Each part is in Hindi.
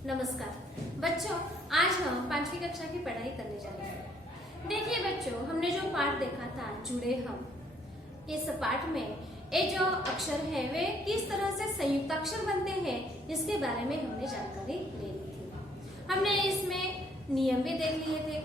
नमस्कार बच्चों, आज हम 5वीं कक्षा की पढ़ाई करने जा रहे हैं। देखिए बच्चों, हमने जो पाठ देखा था जुड़े हम, इस पाठ में ये जो अक्षर है वे किस तरह से संयुक्त अक्षर बनते हैं इसके बारे में हमने जानकारी ले ली थी। हमने इसमें नियम भी देख लिए थे।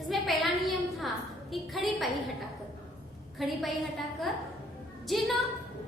इसमें पहला नियम था कि खड़ी पाई हटाकर जिन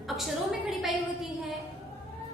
अक्षरों में खड़ी पाई होती है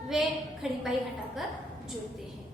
वे खड़ी पाई हटाकर जुड़ते हैं,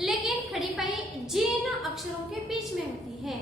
लेकिन खड़ी पाई जिन अक्षरों के बीच में होती है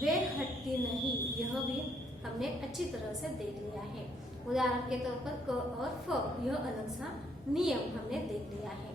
वे हटती नहीं। यह भी हमने अच्छी तरह से देख लिया है। उदाहरण के तौर पर क और फ, यह अलग सा नियम हमने देख लिया है।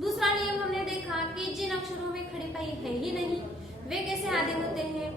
दूसरा नियम हमने देखा कि जिन अक्षरों में खड़ी पाई है ही नहीं वे कैसे आधे होते हैं,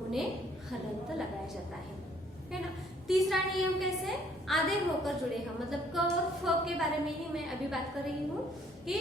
उन्हें हलंत लगाया जाता है ना। तीसरा नियम कैसे आधे होकर जुड़े हम, मतलब क और फ के बारे में ही मैं अभी बात कर रही हूँ कि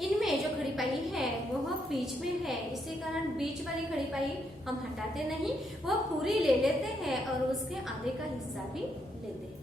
इनमें जो खड़ी पाई है वह बीच में है, इसी कारण बीच वाली खड़ी पाई हम हटाते नहीं, वह पूरी ले लेते हैं और उसके आगे का हिस्सा भी लेते हैं,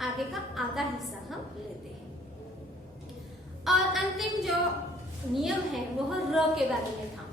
आगे का आधा हिस्सा हम लेते हैं। और अंतिम जो नियम है वह र के बारे में था।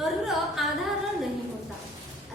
र आधा र नहीं होता,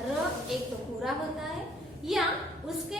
र एक तो पूरा होता है या उसके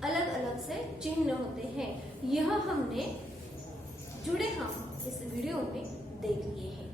अलग अलग से चिन्ह होते हैं। यह हमने जुड़े हम इस वीडियो में देख लिए हैं।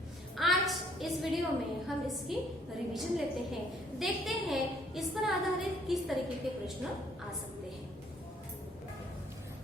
आज इस वीडियो में हम इसकी रिवीजन लेते हैं, देखते हैं इस पर आधारित किस तरीके के प्रश्न आ सकते हैं।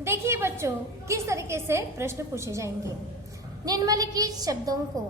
देखिए बच्चों, किस तरीके से प्रश्न पूछे जाएंगे। निम्नलिखित शब्दों को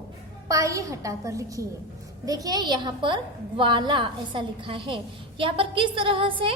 पाई हटाकर लिखिए। देखिए यहाँ पर ग्वाला ऐसा लिखा है। यहाँ पर किस तरह से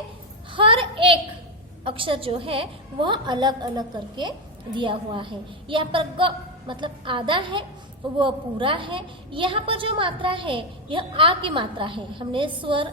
हर एक अक्षर जो है वह अलग अलग करके दिया हुआ है। यहाँ पर ग मतलब आधा है, वह पूरा है। यहाँ पर जो मात्रा है यह आ की मात्रा है। हमने स्वर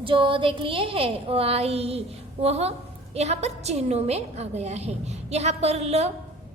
जो देख लिए हैं ओ आई, वह यहाँ पर चिन्हों में आ गया है। यहाँ पर ल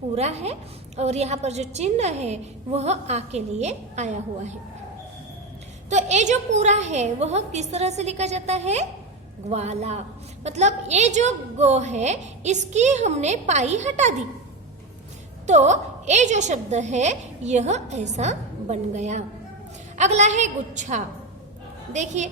पूरा है और यहाँ पर जो चिन्ह है वह आ के लिए आया हुआ है। तो ये जो पूरा है वह किस तरह से लिखा जाता है, ग्वाला। मतलब ये जो गो है इसकी हमने पाई हटा दी तो ये जो शब्द है यह ऐसा बन गया। अगला है गुच्छा। देखिए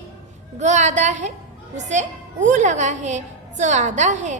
ग आधा है, उसे ऊ लगा है, च आधा है,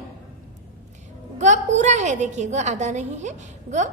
ग पूरा है। देखिए ग आधा नहीं है, ग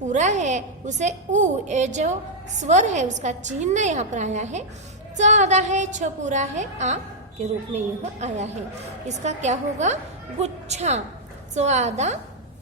पूरा है, उसे ऊ जो स्वर है उसका चिन्ह यहाँ पर आया है। च आधा है, छ पूरा है, आ के रूप में यह आया है। इसका क्या होगा, गुच्छा। च आधा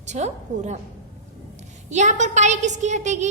छ पूरा। यहाँ पर पाई किसकी हटेगी,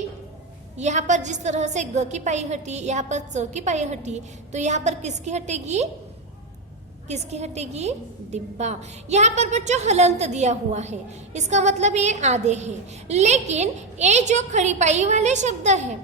यहाँ पर जिस तरह से ग की पाई हटी, यहाँ पर च की पाई हटी, तो यहाँ पर किसकी हटेगी, किसकी हटेगी, डिब्बा। यहाँ पर बच्चों हलंत दिया हुआ है, इसका मतलब ये आधे है। लेकिन ये जो खड़ी पाई वाले शब्द है,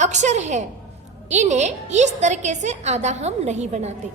अक्षर है, इन्हें इस तरीके से आधा हम नहीं बनाते,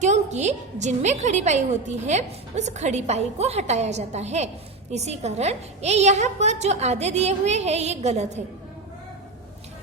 क्योंकि जिनमें खड़ी पाई होती है उस खड़ी पाई को हटाया जाता है। इसी कारण ये यहाँ पर जो आधे दिए हुए हैं ये गलत है।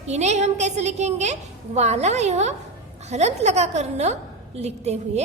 इन्हें हम कैसे लिखेंगे, वाला यह हलंत लगाकर न लिखते हुए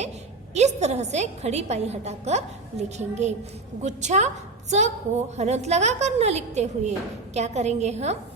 इस तरह से खड़ी पाई हटाकर लिखेंगे। गुच्छा च को हलंत लगाकर न लिखते हुए क्या करेंगे, हम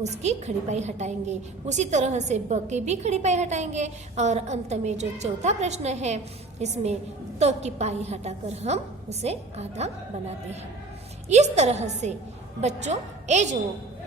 उसकी खड़ी पाई हटाएंगे। उसी तरह से ब के भी खड़ी पाई हटाएंगे। और अंत में जो चौथा प्रश्न है इसमें त की पाई हटाकर हम उसे आधा बनाते हैं। इस तरह से बच्चों ये जो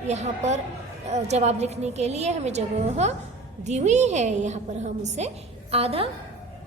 यहाँ पर जवाब लिखने के लिए हमें जगह दी हुई है, यहाँ पर हम उसे आधा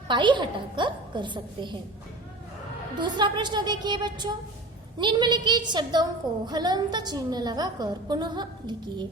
पाई हटाकर कर सकते हैं। दूसरा प्रश्न देखिए बच्चों, निम्नलिखित शब्दों को हलंत चिन्ह लगाकर पुनः लिखिए।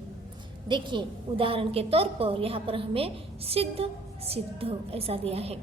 देखिए उदाहरण के तौर पर यहाँ पर हमें सिद्ध सिद्ध ऐसा दिया है,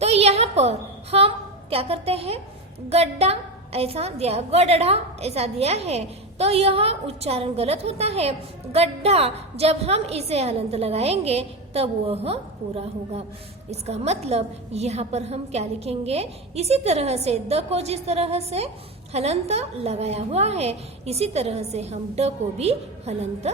तो यहाँ पर हम क्या करते हैं, गड्ढा ऐसा दिया, गड्ढा ऐसा दिया है, तो यह उच्चारण गलत होता है। गड्ढा जब हम इसे हलंत लगाएंगे तब वह पूरा होगा। इसका मतलब यहाँ पर हम क्या लिखेंगे, इसी तरह से द को जिस तरह से हलंत लगाया हुआ है इसी तरह से हम ड को भी हलंत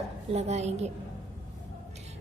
लगाएंगे।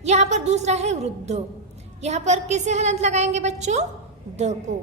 यहाँ पर दूसरा है वृद्ध। यहाँ पर किसे हलंत लगाएंगे बच्चों, द को।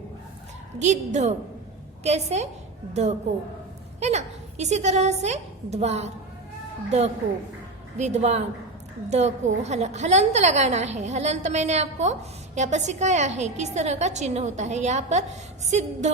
गिद्ध कैसे, द को, है ना। इसी तरह से द्वार, द को, विद्वान, द को हलंत लगाना है। हलंत मैंने आपको यहाँ पर सिखाया है किस तरह का चिन्ह होता है। यहाँ पर सिद्ध,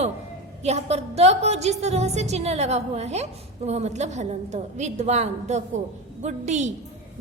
यहाँ पर द को जिस तरह से चिन्ह लगा हुआ है वह मतलब हलंत। विद्वान द को, गुड्डी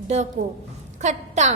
ड को, खट्टा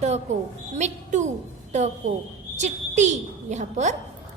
ट को, मिट्टू ट को, चिट्टी यहाँ पर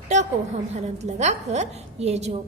ट को हम हलंत लगाकर ये जो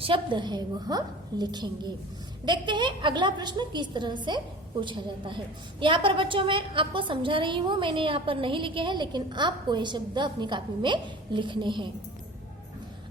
शब्द है वह लिखेंगे। देखते हैं अगला प्रश्न किस तरह से पूछा जाता है। यहाँ पर बच्चों मैं आपको समझा रही हूँ, मैंने यहाँ पर नहीं लिखे हैं, लेकिन आपको ये शब्द अपनी कॉपी में लिखने हैं।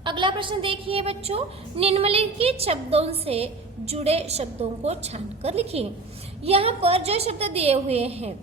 अगला प्रश्न देखिए बच्चों, निम्नलिखित शब्दों से जुड़े शब्दों को छांटकर लिखिए। यहाँ पर जो शब्द दिए हुए हैं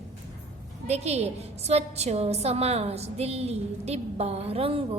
देखिए, स्वच्छ, समाज, दिल्ली, डिब्बा, रंग,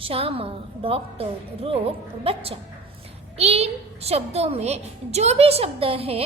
श्यामा, डॉक्टर, रोग और बच्चा। इन शब्दों में जो भी शब्द है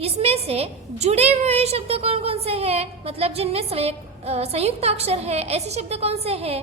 इसमें से जुड़े हुए शब्द कौन कौन से हैं, मतलब जिनमें संयुक्त अक्षर है, ऐसे शब्द कौन से हैं,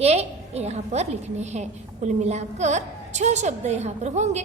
ये यहाँ पर लिखने हैं। कुल मिलाकर 6 शब्द यहाँ पर होंगे।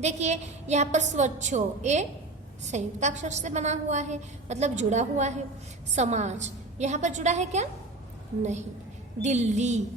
देखिए यहाँ पर स्वच्छ, ये संयुक्त अक्षर से बना हुआ है, मतलब जुड़ा हुआ है। समाज यहाँ पर जुड़ा है क्या, नहीं। दिल्ली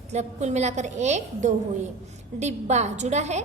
मतलब कुल मिलाकर 1 2 हुए। डिब्बा जुड़ा है,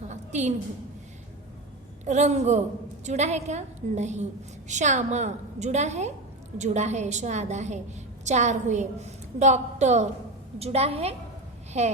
हाँ 3 हुए। रंग जुड़ा है क्या, नहीं। श्यामा जुड़ा है, शो आधा है, 4 हुए। डॉक्टर जुड़ा है।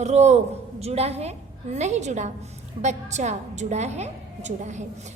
रोग जुड़ा है, नहीं जुड़ा। बच्चा जुड़ा है।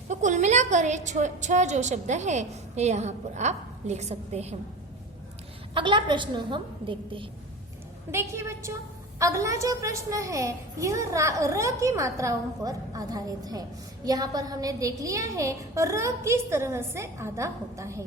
तो कुल मिलाकर 6 जो शब्द है ये यहाँ पर आप लिख सकते हैं। अगला प्रश्न हम देखते हैं। देखिए बच्चों, अगला जो प्रश्न है यह र की मात्राओं पर आधारित है। यहाँ पर हमने देख लिया है र किस तरह से आधा होता है।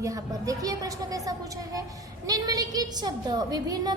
यहाँ पर देखिए प्रश्न कैसा पूछा है, निम्नलिखित शब्द विभिन्न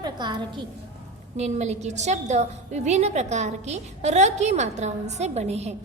प्रकार की र की मात्राओं से बने हैं,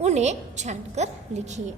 उन्हें छांटकर लिखिए।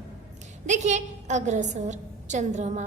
देखिए, अग्रसर, चंद्रमा,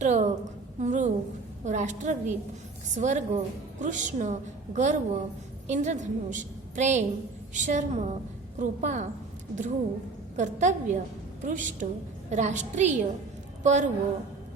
ट्रक, मृग, राष्ट्रगीत, स्वर्ग, कृष्ण, गर्व, इंद्रधनुष, प्रेम, शर्म, कृपा, ध्रुव, कर्तव्य, पृष्ठ, राष्ट्रीय, पर्व,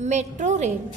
मेट्रो रेल,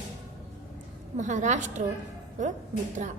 महाराष्ट्र और मुद्रा।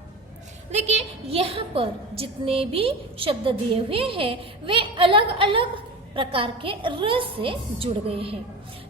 देखिए यहाँ पर जितने भी शब्द दिए हुए हैं वे अलग अलग प्रकार के र से जुड़ गए हैं।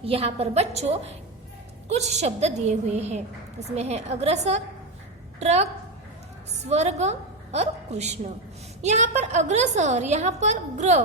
यहाँ पर बच्चों कुछ शब्द दिए हुए हैं, इसमें है अग्रसर, ट्रक, स्वर्ग और कृष्ण। यहाँ पर अग्रसर, यहाँ पर ग्र,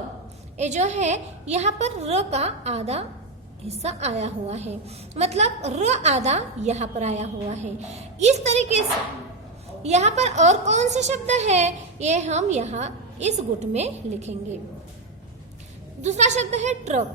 ये जो है यहाँ पर र का आधा हिस्सा आया हुआ है, मतलब र आधा यहाँ पर आया हुआ है। इस तरीके से यहाँ पर और कौन से शब्द है ये हम यहाँ इस गुट में लिखेंगे। दूसरा शब्द है ट्रक।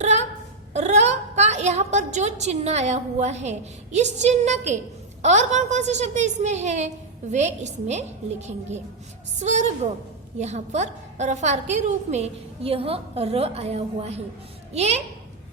ट्रक र का यहाँ पर जो चिन्ह आया हुआ है, इस चिन्ह के और कौन कौन से शब्द इसमें हैं वे इसमें लिखेंगे। स्वर्ग, यहाँ पर रफार के रूप में यह र आया हुआ है। ये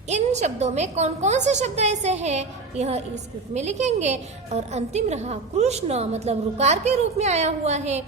इन शब्दों में कौन कौन से शब्द ऐसे हैं यह इस गुट में लिखेंगे। और अंतिम रहा कृष्ण, मतलब रुकार के रूप में आया हुआ है,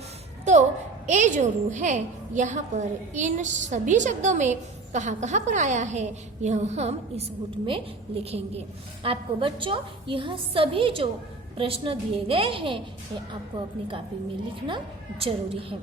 तो ए जो रू है यहाँ पर इन सभी शब्दों में कहाँ कहाँ पर आया है यह हम इस गुट में लिखेंगे। आपको बच्चों यह सभी जो प्रश्न दिए गए हैं ये आपको अपनी कॉपी में लिखना जरूरी है।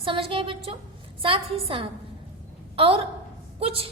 समझ गए बच्चों? साथ ही साथ और कुछ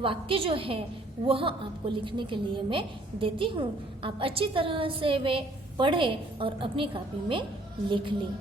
वाक्य जो है वह आपको लिखने के लिए मैं देती हूँ, आप अच्छी तरह से वे पढ़ें और अपनी कॉपी में लिख लें।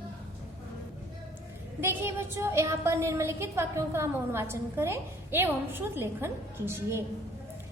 देखिए बच्चों, यहाँ पर निम्नलिखित वाक्यों का मौन वाचन करें एवं श्रुत लेखन कीजिए।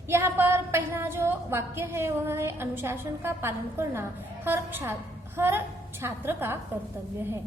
यहाँ पर पहला जो वाक्य है वह है अनुशासन का पालन करना हर छात्र का कर्तव्य है।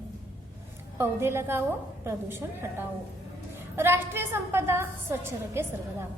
पौधे लगाओ, प्रदूषण हटाओ। राष्ट्रीय संपदा स्वच्छ रखे सर्वदा।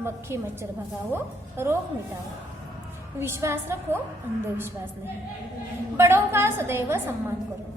मक्खी मच्छर भगाओ, रोग मिटाओ। विश्वास रखो, अंधविश्वास नहीं। बड़ों का सदैव सम्मान करो।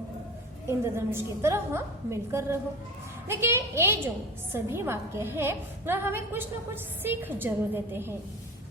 इंद्रधनुष की तरह मिलकर रहो। देखिए ये जो सभी वाक्य है वह हमें कुछ न कुछ सीख जरूर देते हैं।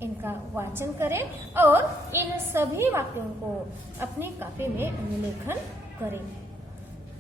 इनका वाचन करें और इन सभी वाक्यों को अपनी कॉपी में अनुलेखन करें।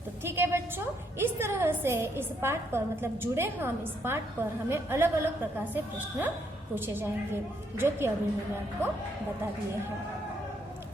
तो ठीक है बच्चों, इस तरह से इस पाठ पर मतलब जुड़े हम इस पाठ पर हमें अलग अलग प्रकार से प्रश्न पूछे जाएंगे, जो कि अभी मैंने आपको बता दिए हैं।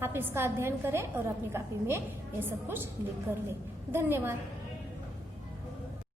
आप इसका अध्ययन करें और अपनी कॉपी में ये सब कुछ लिख कर लें। धन्यवाद।